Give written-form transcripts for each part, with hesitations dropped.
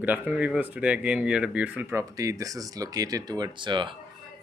Good afternoon, viewers. Today again we are at a beautiful property. This is located towards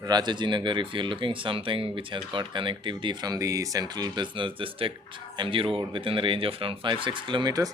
Rajaji Nagar. If you're looking something which has got connectivity from the central business district, MG Road, within the range of around 5-6 kilometers,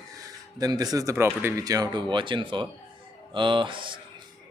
then this is the property which you have to watch in for. Uh,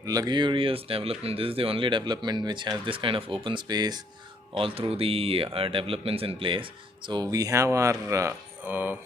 Luxurious development. This is the only development which has this kind of open space all through the developments in place. So we have our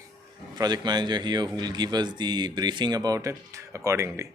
project manager here who will give us the briefing about it accordingly.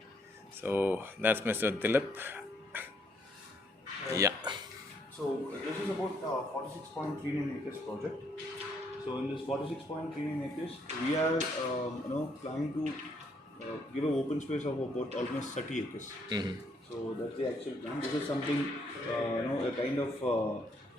So that's Mr. Dilip. Yeah. So this is about 46.39 acres project. So in this 46.39 acres, we are planning to give an open space of about almost 30 acres. So that's the actual plan. This is something a kind of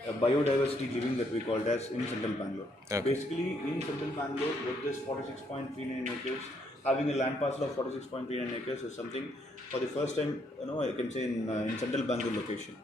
a biodiversity living that we call it as in central Bangalore. Okay. Basically, in central Bangalore, with this 46.39 acres, having a land parcel of 46.39 acres is something for the first time, I can say in central Bangalore location.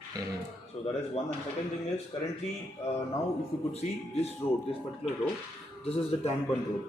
So that is one. And second thing is currently now if you could see this road, this particular road, this is the Tank Bund road.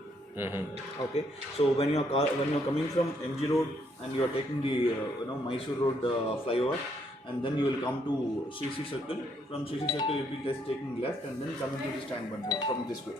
Okay. So when you're coming from MG Road and you are taking the Mysore Road flyover, and then you will come to CC Circle. From CC Circle you'll be just taking left and then coming to this Tank Bund road from this way.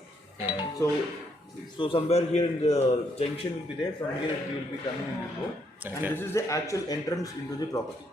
So somewhere here in the junction will be there. From here we will be coming in this road, and this is the actual entrance into the property.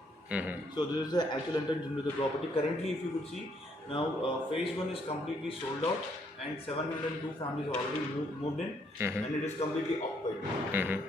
So this is the actual entrance into the property. Currently, if you could see, now phase 1 is completely sold out and 702 families are already moved in, and it is completely occupied.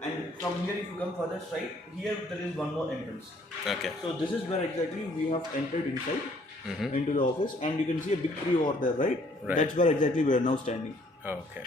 And from here, if you come further straight, here there is one more entrance. Okay. So this is where exactly we have entered inside into the office, and you can see a big tree over there, right? That's where exactly we are now standing. Okay.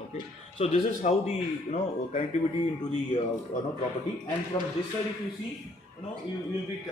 Okay, so this is how the connectivity into the property, and from this side if you see, you will be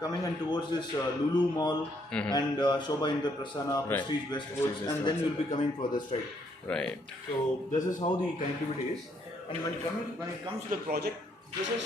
coming and towards this Lulu Mall and Shobha Indra Prasanna, Prestige Westwoods, and then you will be coming further straight. Right. So this is how the connectivity is, and when it comes to the project, this is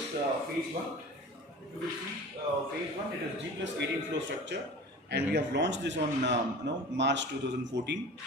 phase 1. If you will see phase 1, it is G plus 18 floor structure. And we have launched this on March 2014.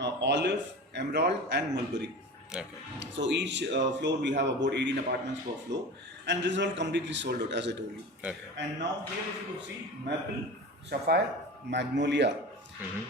Olive, Emerald, and Mulberry. Okay. So each floor we have about 18 apartments per floor, and this is all completely sold out, as I told you. Okay. And now here if you could see Maple, Sapphire, Magnolia,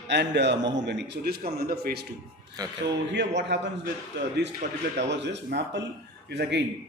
and Mahogany. So this comes under phase 2. Okay. So here what happens with these particular towers is Maple is again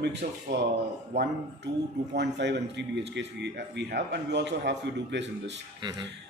mix of 1, 2, 2.5 and 3 BHKs we have, and we also have few duplex in this.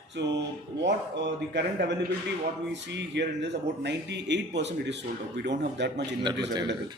So what the current availability, what we see here in this, about 98% it is sold out. We don't have that much inventory available.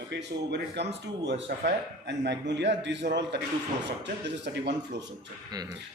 Okay, so when it comes to Sapphire and Magnolia, these are all 32 floor structure. This is 31 floor structure.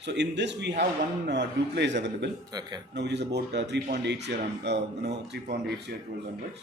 So in this we have one duplex available. Okay. Which is about 3.8 year 3.8 year towards onwards.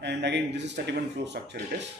And again, this is 31 floor structure it is,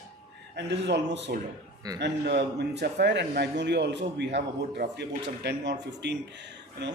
and this is almost sold out. And in Sapphire and Magnolia also we have about roughly about some 10 or 15,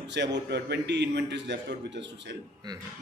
say about 20 inventories left out with us to sell.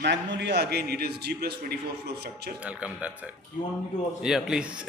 Magnolia again, it is G plus 24 floor structure. I'll come that side. You want me to also? Yeah, please.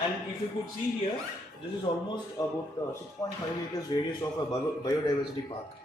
And if you could see here, this is almost about 6.5 acres radius of a biodiversity park.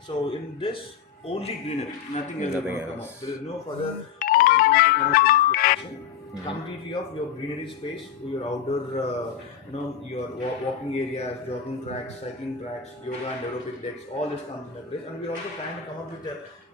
So in this, only greenery, nothing else will come up. There is no further location. Completely of your greenery space, your outdoor, your walking areas, jogging tracks, cycling tracks, yoga and aerobic decks, all this comes in place. And we are also trying to come up with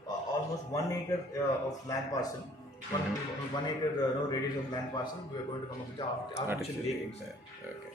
almost 1 acre of land parcel. 1 acre radius of land parcel. We are going to come up with the artificial lake inside. Okay.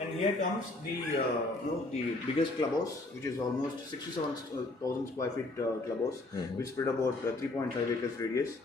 And here comes the biggest clubhouse, which is almost 67,000 square feet clubhouse, which spread about 3.5 acres radius.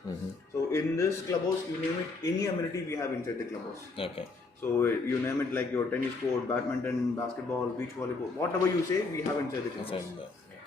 So in this clubhouse, you name it, any amenity we have inside the clubhouse. Okay. So you name it, like your tennis court, badminton, basketball, beach volleyball, whatever you say, we have inside the clubhouse.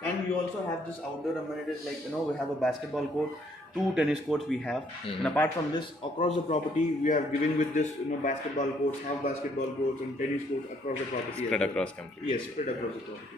And we also have this outdoor amenities, like we have a basketball court, 2 tennis courts we have, and apart from this, across the property we are giving with this basketball courts, half basketball courts and tennis courts across the property. Spread across completely. Yes, spread across the property.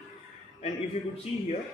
And if you could see here,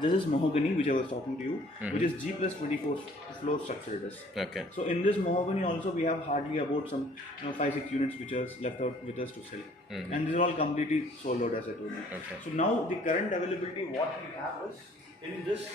this is Mahogany, which I was talking to you, which is G plus 24 floor structure it is. Okay. So in this Mahogany also we have hardly about some 5-6 units which are left out with us to sell, and these are all completely sold out, as I told you. Okay. So now the current availability what we have is in this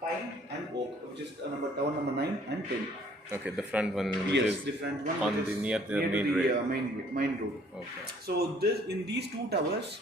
pine and oak, which is tower number 9 and 10. Okay, the front one, which Yes, is the front one, on which the is near the near to main the road. main road. Okay. So this in these two towers,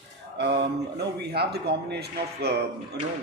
we have the combination of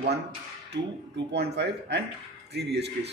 1, 2, 2.5, and 3 BHKs.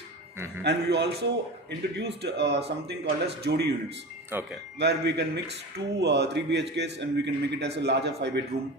And we also introduced something called as Jodi units, Okay. where we can mix two 3 BHKs and we can make it as a larger 5 bedroom,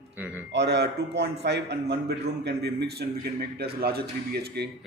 or a 2.5 and 1 bedroom can be mixed and we can make it as a larger 3 BHK.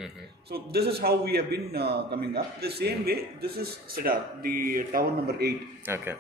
So this is how we have been coming up. The same way, this is Cedar, the tower number 8, Okay.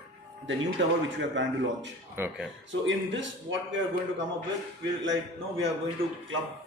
the new tower which we are planning to launch. Okay. So in this, what we are going to come up with, we are going to club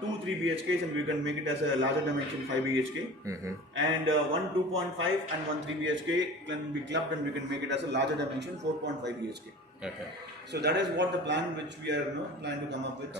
2 3 BHKs and we can make it as a larger dimension 5 BHK, and one 2.5 and one 3 BHK can be clubbed and we can make it as a larger dimension 4.5 BHK. Okay. So that is what the plan which we are planning to come up with.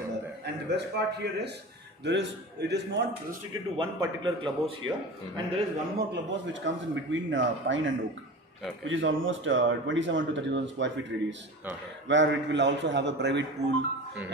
And the best part here is it is not restricted to one particular clubhouse here, and there is one more clubhouse which comes in between pine and oak. Okay. Which is almost 27 to 30,000 square feet radius, Uh-huh. where it will also have a private pool,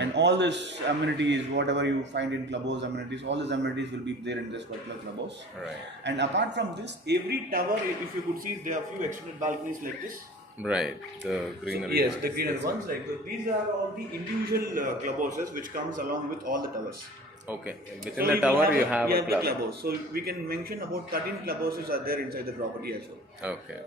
and all this amenities, whatever you find in clubhouse amenities, all these amenities will be there in this particular clubhouse. Right. And apart from this, every tower, if you could see, there are a few extended balconies like this. Right. The greenery. Yes, the greener ones. These are all the individual clubhouses which comes along with all the towers. Okay. Within So the you tower, will you a- have a the club. clubhouse. So we can mention about 13 clubhouses are there inside the property as well. Okay.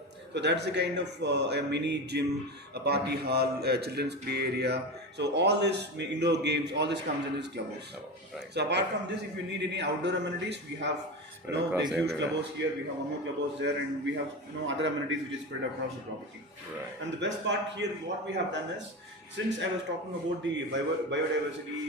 So that's the kind of a mini gym, a party hall, a children's play area. So all this indoor games, all this comes in this clubhouse. Right. So apart from this, if you need any outdoor amenities, we have Spread the across huge everywhere. clubhouse here. We have one more clubhouse there, and we have other amenities which is spread across the property. Right. And the best part here, what we have done is, since I was talking about the biodiversity,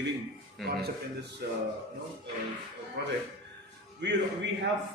living concept in this project, we have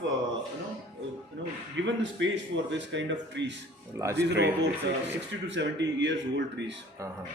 given the space for this kind of trees. Large These are trees, about basically. 60 to 70 years old trees, Uh-huh.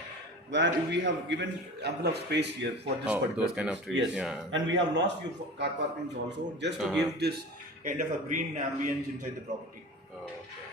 where we have given ample of space here for this Oh, particular those kind of trees, Yes, yeah. and we have lost few car parkings also, just to give this kind of a green ambience inside the property. Oh, okay.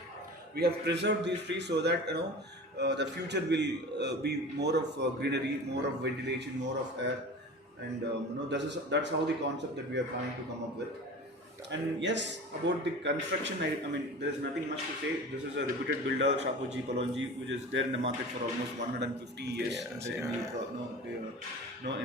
We have preserved these trees so that the future will be more of greenery, more of ventilation, more of air, and that's how the concept that we are planning to come up with. And yes, about the construction, I mean, there is nothing much to say. This is a reputed builder, shapoorji, pallonji, which is there in the market for almost 150 years in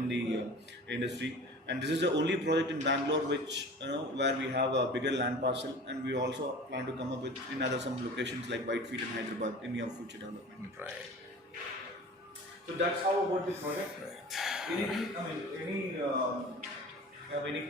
the industry. And this is the only project in Bangalore which where we have a bigger land parcel, and we also plan to come up with in other some locations like Whitefield and Hyderabad in near future development. Right. So that's how about this project. Anything? I mean, have any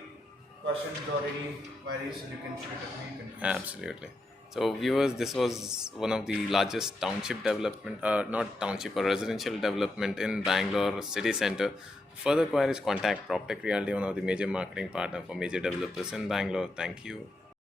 questions or any queries? You can shoot at me. Absolutely. So, viewers, this was one of the largest township development, not township, or residential development in Bangalore city center. Further queries, contact PropTech Realty, one of the major marketing partner for major developers in Bangalore. Thank you.